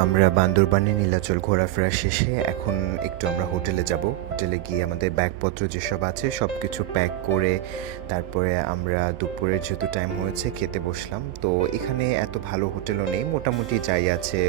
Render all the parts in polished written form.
আমরা বান্দরবানে নীলাচল ঘোরাফেরা শেষে এখন একটু আমরা হোটেলে যাব। হোটেলে গিয়ে আমাদের ব্যাগপত্র যেসব আছে সব কিছু প্যাক করে তারপরে আমরা দুপুরের যেহেতু টাইম হয়েছে খেতে বসলাম। তো এখানে এত ভালো হোটেলও নেই, মোটামুটি যাই আছে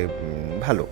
ভালো।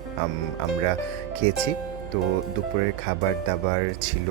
আমরা খেয়েছি। তো দুপুরের খাবার দাবার ছিল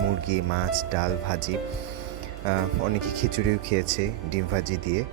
মুরগি, মাছ, ডাল, ভাজি। অনেকে খিচুড়িও খেয়েছে ডিম ভাজি দিয়ে।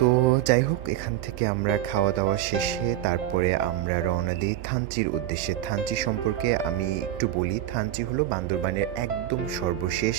তো যাই হোক, এখান থেকে আমরা খাওয়া দাওয়া শেষে তারপরে আমরা রওনা দিই থানচির উদ্দেশ্যে। থানচি সম্পর্কে আমি একটু বলি। থানচি হলো বান্দরবানের একদম সর্বশেষ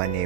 মানে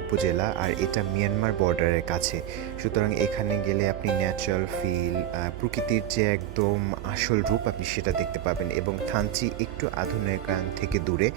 উপজেলা, আর এটা মিয়ানমার বর্ডারের কাছে। সুতরাং এখানে গেলে আপনি ন্যাচারাল ফিল, প্রকৃতির যে একদম আসল রূপ আপনি সেটা দেখতে পাবেন। এবং থানচি একটু আধুনিকায়ন থেকে দূরে।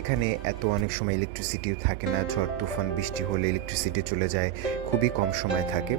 এখানে এত অনেক সময় ইলেকট্রিসিটিও থাকে না, ঝড় তুফান বৃষ্টি হলে ইলেকট্রিসিটি চলে যায়, খুবই কম সময় থাকে।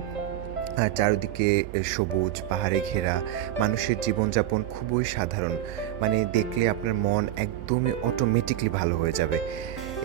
আর চারিদিকে সবুজ পাহাড়ে ঘেরা, মানুষের জীবনযাপন খুবই সাধারণ। মানে দেখলে আপনার মন একদমই অটোমেটিকলি ভালো হয়ে যাবে।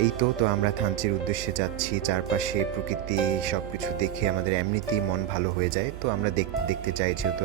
এই তো আমরা থানচির উদ্দেশ্যে যাচ্ছি। চারপাশে প্রকৃতি সব কিছু দেখে আমাদের এমনিতেই মন ভালো হয়ে যায়। তো আমরা দেখতে চাই, যেহেতু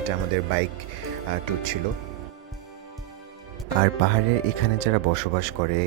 এটা আমাদের বাইক ট্যুর ছিল। আর পাহাড়ের এখানে যারা বসবাস করে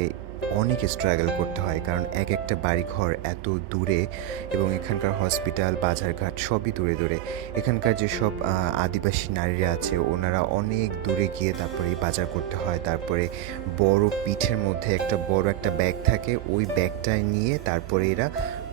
অনেক স্ট্রাগল করতে হয়, কারণ এক একটা বাড়িঘর এত দূরে এবং এখানকার হসপিটাল বাজারঘাট সবই দূরে দূরে। এখানকার যেসব আদিবাসী নারীরা আছে ওনারা অনেক দূরে গিয়ে তারপরে বাজার করতে হয়। তারপরে বড় পিঠের মধ্যে বড় একটা ব্যাগ থাকে, ওই ব্যাগটায় নিয়ে তারপরে এরা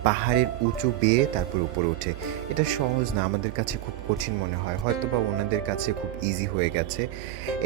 পাহাড়ের উঁচু বেয়ে তারপর উপরে ওঠে। এটা সহজ না, আমাদের কাছে খুব কঠিন মনে হয়, হয়তো বা ওনাদের কাছে খুব ইজি হয়ে গেছে,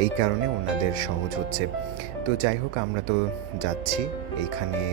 এই কারণে ওনাদের সহজ হচ্ছে। তো যাই হোক, আমরা তো যাচ্ছি। এইখানে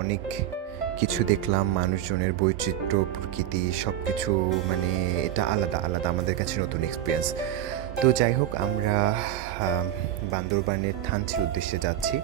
অনেক কিছু দেখলাম, মানুষজনের বৈচিত্র্য, প্রকৃতি সব কিছু, মানে এটা আলাদা আলাদা, আমাদের কাছে নতুন এক্সপিরিয়েন্স। তো যাই হোক, আমরা বান্দরবানের থানচির উদ্দেশ্যে যাচ্ছি।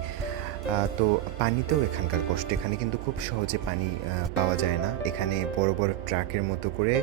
তো পানিতেও এখানকার কষ্ট, এখানে কিন্তু খুব সহজে পানি পাওয়া যায় না। এখানে বড় বড় ট্রাকের মতো করে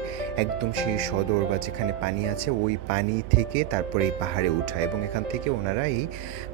একদম সেই সদর বা যেখানে পানি আছে ওই পানি থেকে তারপরে এই পাহাড়ে উঠায় এবং এখান থেকে ওনারা এই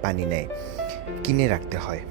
পানি নেয়, কিনে রাখতে হয়।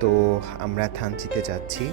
তো আমরা থানচিতে যাচ্ছি।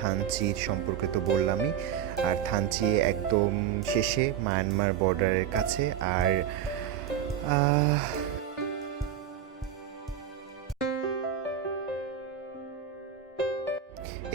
থানচির সম্পর্কে তো বললামই। আর থানচি একদম শেষে মায়ানমার বর্ডারের কাছে। আর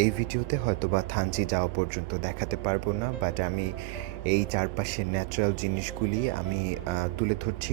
এই ভিডিওতে হয়তো বা থানচি যাওয়া পর্যন্ত দেখাতে পারবো না, বাট আমি এই চারপাশের ন্যাচারাল জিনিসগুলি আমি তুলে ধরছি।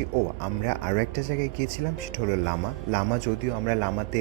আমরা আরও একটা জায়গায় গিয়েছিলাম, সেটা হলো লামা। লামা যদিও আমরা লামাতে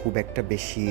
খুব একটা বেশি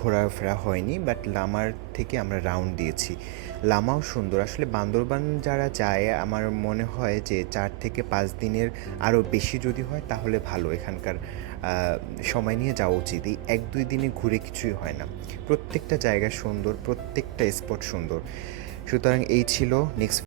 ঘোরাফেরা হয়নি, বাট লামার থেকে আমরা রাউন্ড দিয়েছি। লামাও সুন্দর। আসলে বান্দরবান যারা যায় আমার মনে হয় যে 4 থেকে 5 দিনের আরও বেশি যদি হয় তাহলে ভালো। এখানকার সময় নিয়ে যাওয়া উচিত। এই 1-2 দিনে ঘুরে কিছুই হয় না। প্রত্যেকটা জায়গা সুন্দর, প্রত্যেকটা স্পট সুন্দর। সুতরাং এই ছিল। নেক্সট